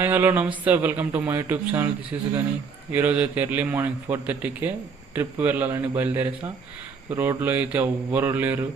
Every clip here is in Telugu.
హాయ్ హలో నమస్తే, welcome to my YouTube channel. This is కానీ ఈరోజు అయితే ఎర్లీ మార్నింగ్ 4:30కే ట్రిప్ వెళ్ళాలని బయలుదేరేసా. రోడ్లో అయితే ఎవ్వరూ లేరు.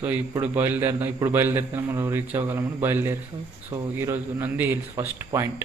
సో ఇప్పుడు బయలుదేరితే మనం రీచ్ అవ్వగలమని బయలుదేరేసాం. సో ఈరోజు నంది హిల్స్ ఫస్ట్ పాయింట్.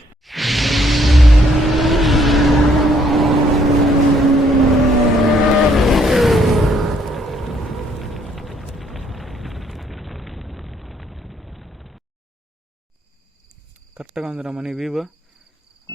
కరెక్ట్గా ఉందిరా మనీ వీవో.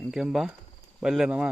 ఇంకేం బా బయలుదేరదామా?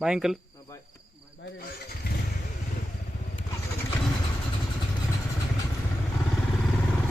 Bye uncle.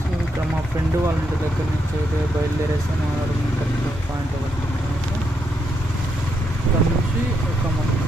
సో ఇక్కడ మా ఫ్రెండ్ వాళ్ళ ఇంటి దగ్గర నుంచి అయితే బయలుదేరేసాను. కరెక్ట్ పాయింట్ ఇక్కడ నుంచి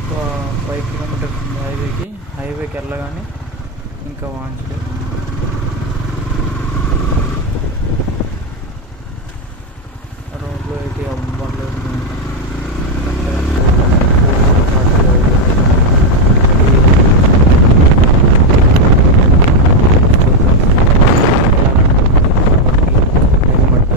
ఒక 5 కిలోమీటర్స్ ఉంది హైవేకి వెళ్ళగానే ఇంకా వాంచలేదు. రోడ్లో అయితే అవ్వలేదు.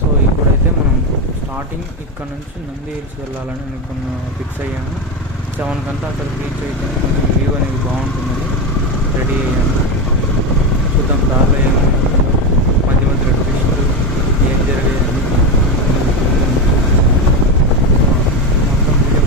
సో ఇప్పుడైతే మనం స్టార్టింగ్ ఇక్కడ నుంచి నంది హిల్స్ వెళ్ళాలని ఫిక్స్ అయ్యాను. 7 కంతా అక్కడ రీచ్ అయితే కొంచెం వ్యూ అనేది బాగుంటుంది. రెడీ అయ్యాను. చూద్దాం దారిలో ఏమో మధ్య మధ్య ట్విస్టులు ఏం జరిగాయని మొత్తం వీడియో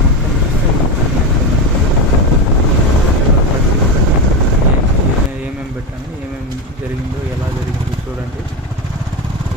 ఏమేమి పెట్టాను, ఏమేమి జరిగిందో, ఎలా జరిగిందో చూడండి.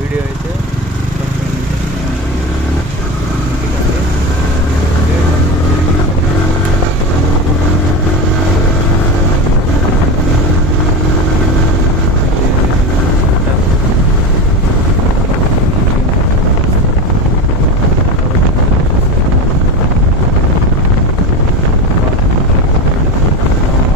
వీడియో అయితే కొంచెం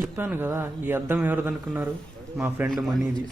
చెప్పాను కదా. ఈ అద్దం ఎవరిది అనుకున్నారు? మా ఫ్రెండ్ మనీది.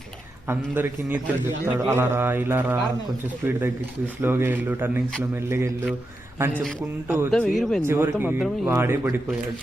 అందరికీ నీతులు చెప్తాడు. అలా రా, ఇలా రా, కొంచెం స్పీడ్ తగ్గించు, స్లోగా వెళ్ళు, టర్నింగ్స్లో మెల్లిగా వెళ్ళు అని చెప్పుకుంటూ చివరికి వాడే పడిపోయాడు.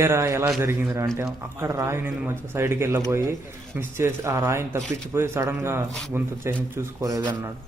ఏరా ఎలా జరిగిందిరా అంటే, అక్కడ రాయిని మంచిగా సైడ్కి వెళ్ళబోయి మిస్ చేసి ఆ రాయిని తప్పించిపోయి సడన్గా గుంత చేసి చూసుకోలేదు అన్నాడు.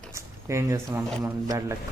ఏం చేస్తాం, అంత మన బ్యాడ్ లక్.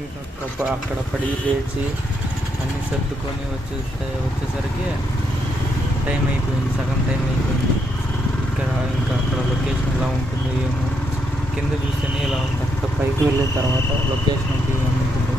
ఇంకా అక్కడ పడి లేచి అన్నీ సర్దుకొని వచ్చేసరికి టైం అయిపోయింది, సగం టైం అయిపోయింది. ఇంకా అక్కడ లొకేషన్ ఎలా ఉంటుందో ఏమో, కింద చూస్తేనే ఇలా ఉంది. అక్కడ పైకి వెళ్ళిన తర్వాత లొకేషన్ అయితే ఏముంటుందో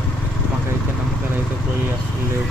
మాకైతే నమ్మకాలు అయితే పోయి అసలు లేవు.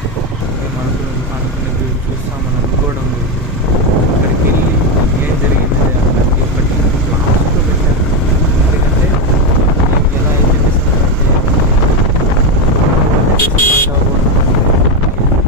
మేము అనుకునేది చూస్తామని అనుకోవడం లేదు. అక్కడికి వెళ్ళి ఏం జరిగింది అక్కడికి ఒకటి లాస్ట్లో పెట్టారు. ఎందుకంటే ఎలా అయితే డిసప్పాయింట్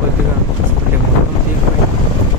కొద్దిగా అంటే మొత్తం తీసిపోయి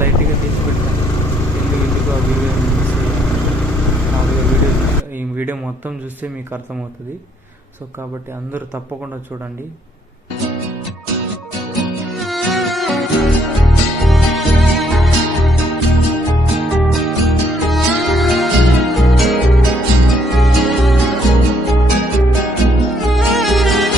లైట్గా తీసి పెట్టాను. ఇల్లుగా ఈ వీడియో మొత్తం చూస్తే మీకు అర్థమవుతుంది. సో కాబట్టి అందరూ తప్పకుండా చూడండి.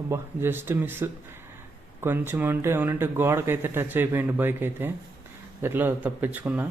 అబ్బా జస్ట్ మిస్. కొంచెం అంటే ఏమనంటే గోడకైతే టచ్ అయిపోయింది బైక్ అయితే. ఎట్లా తప్పించుకున్నా.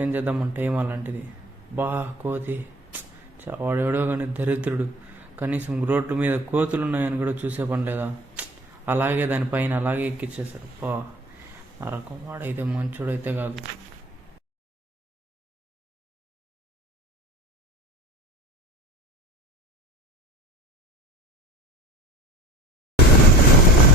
ఏం చేద్దామంటే ఏం అలాంటిది. కోతి వాడెవడో కానీ దరిద్రుడు. కనీసం రోడ్డు మీద కోతులు ఉన్నాయని కూడా చూసే పని లేదా. అలాగే దానిపైన అలాగే ఎక్కిచ్చేశాడు. ఆ రకం వాడైతే మంచోడైతే కాదు.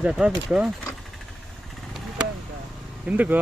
ట్రాఫిక్ ఎందుకు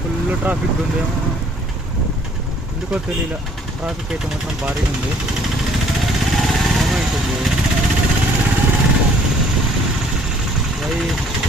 ఫుల్ ట్రాఫిక్ ఉందేమో, ఎందుకో తెలియలే. ట్రాఫిక్ అయితే మాత్రం భారీగా ఉంది. ఏమైంటుంది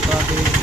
ట్రాఫిక్?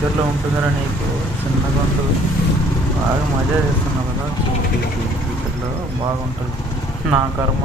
ఫ్యూచర్లో ఉంటుందిరా నీకు, చిన్నగా ఉంటుంది, బాగా మజా చేస్తున్నావు కదా, ఫ్యూచర్లో బాగుంటుంది. నా కర్మ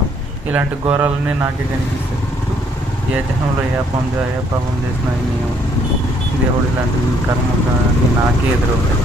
ఇలాంటి ఘోరాలన్నీ నాకే కనిపిస్తాయి. ఏ జనంలో ఏ పాపం చేసినా నేను దేవుడు ఇలాంటి కర్మ నాకే ఎదురవుతాయి.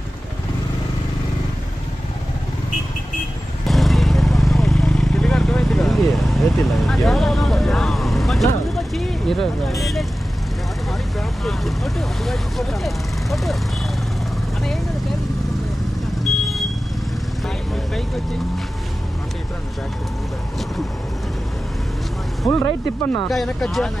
ఫుల్ రైట్ తిప్పన్నా, వెనక్కి వచ్చింది.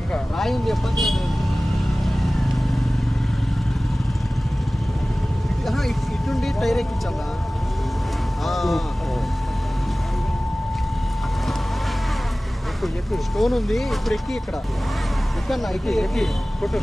ఇంకా రాయింది ఇటుండి టైర్ ఎక్కించాలా? స్టోన్ ఉంది ఇప్పుడు, ఎక్కి ఇక్కడ ఎక్కన్నా ఎక్కి కొట్టు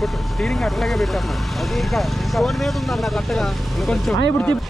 కొట్టు. స్టీరింగ్ అట్లాగే పెట్టాను, అది ఇంకా స్టోన్ మీద ఉందన్న కరెక్ట్గా. ఇంకొంచెం ఇప్పుడు ఇది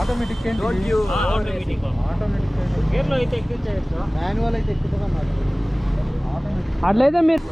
ఆటోమేటిక్ గేర్లో అయితే ఎక్కించవచ్చు, మాన్యువల్ అయితే ఎక్కుతుందన్నారు. అట్లయితే మీరు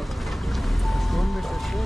స్టోన్ పెట్టేస్తే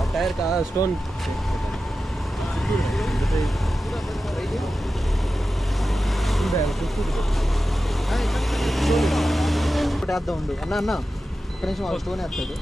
ఆ టైర్ కా స్టోన్ వేద్దాం ఉండు అన్న. అన్న ఒక్క నిమిషం, స్టోన్ వేస్తాడు.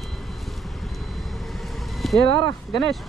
ఏ రారా గణేష్,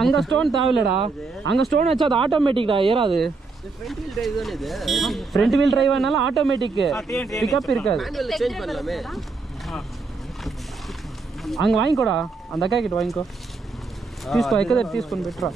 அங்க ஸ்டோன் தேவையில்லடா, அங்க ஸ்டோன் வச்சா அது ஆட்டோமேட்டிக்டா ஏறாது. ஃப்ரண்ட் வீல் டிரைவ் தானே இது, ஃப்ரண்ட் வீல் டிரைவ் ஆனால ஆட்டோமேட்டிக் பிக்கப் இருக்காது. மேனுவல் சேஞ்ச் பண்ணலாமே. அங்க வாங்கிக்கோடா, அந்த அக்கா கிட்ட வாங்கிக்கோ, తీసుకో ఎక్కడే తీసుకొని పెట్టరా.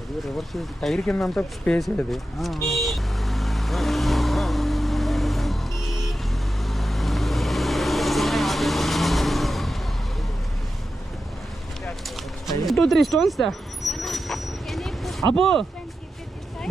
అది రివర్స్ టైర్ కింద అంతా స్పేస్ అది. 2-3 stones there. Apu,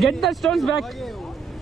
get the stones back.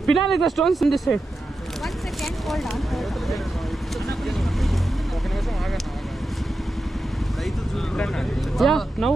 Pinalik the stones in this side. 1 second, hold on. Yeah, now.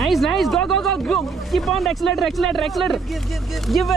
Nice, nice. Go, go, go, go. Keep on accelerator, accelerator, accelerator. Give.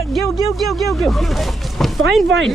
Fine, fine.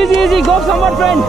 Easy. Go somewhere, friend.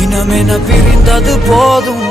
இனமென பிரிந்தது போதும்,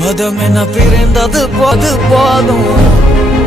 மதமென பிரிந்தது போதும்,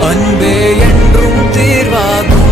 அன்பே என்றும் தீர்வாகும்.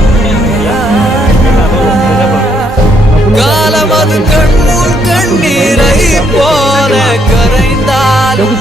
காலமது கண்முள் கண்ணீரை போல கரைந்தாலும்,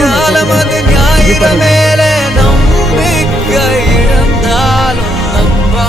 காலமது ஞாயிற மேலே நம்பிக்கை இழந்தாலும் நம்பா.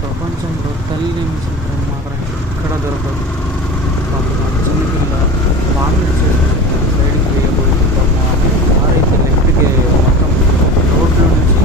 ప్రపంచంలో తల్లి మించిన ప్రేమ మాత్రం ఎక్కడ దొరకదు. చిన్న కింద వామిట్ చేసి సైడ్కి వేయబోయింది. ఆరైతే లెఫ్ట్కి మొత్తం రోడ్లో నుంచి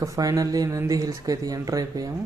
ఇక ఫైనల్లీ నంది హిల్స్కి అయితే ఎంటర్ అయిపోయాము.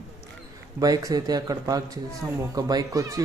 బైక్స్ అయితే అక్కడ పార్క్ చేసాం. ఒక బైక్ వచ్చి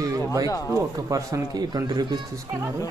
ఒక పర్సన్కి 20 రూపీస్ తీసుకున్నారు.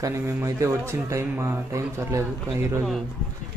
కానీ మేమైతే వచ్చిన మా టైం సర్లేదు. కానీ ఈరోజు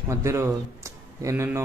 మధ్యలో ఎన్నెన్నో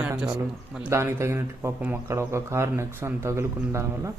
ఆటంకాలు, దానికి తగినట్లు పాపం అక్కడ ఒక కార్ నెక్సాన్ తగులుకున్న దానివల్ల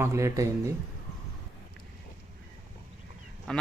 మాకు లేట్ అయింది. అన్న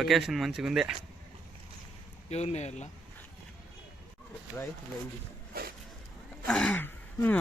లొకేషన్ మంచిగా ఉంది.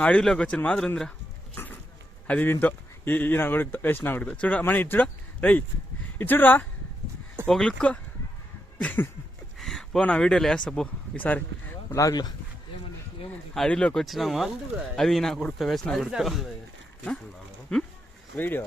అడవిలోకి వచ్చిన మాత్రం ఉందిరా. అది వింతో ఈ నా కొడుకుతో వేసి నా కొడుకుతో చూడ మన ఇది చూడ రై ఇది చూడరా ఒక లుక్ పో. నా వీడియోలో వేస్తా పో ఈసారి బ్లాగ్లో. అడవిలోకి వచ్చినామా అది నా కొడుకుతో వేసి నా కొడుకుతో వీడియో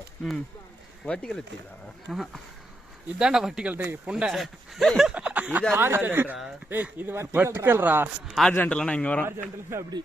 ఇదండ వర్టికల్ వర్టికల్ రా హార్జెంటల్ అన్న ఇంక వరం அப்படி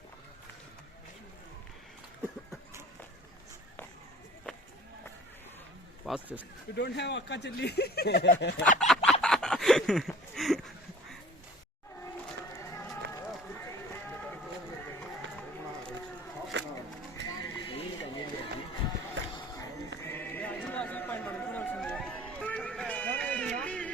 పాస్ చేస్తా. యు డోంట్ హావ్ అక్క చెల్లి.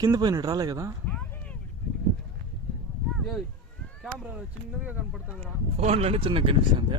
కింద పోయినట్టు రాలే కదా. కెమెరా చిన్నగా కనపడుతుందిరా. ఫోన్లోనే చిన్నగా కనిపిస్తుంది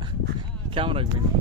కెమెరాకి పోయింది.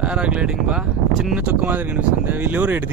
పారాగ్లైడింగ్ బా చిన్న చుక్క మాదిరి కనిపిస్తుంది. వీళ్ళెవరు ఎటు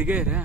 దిగారా?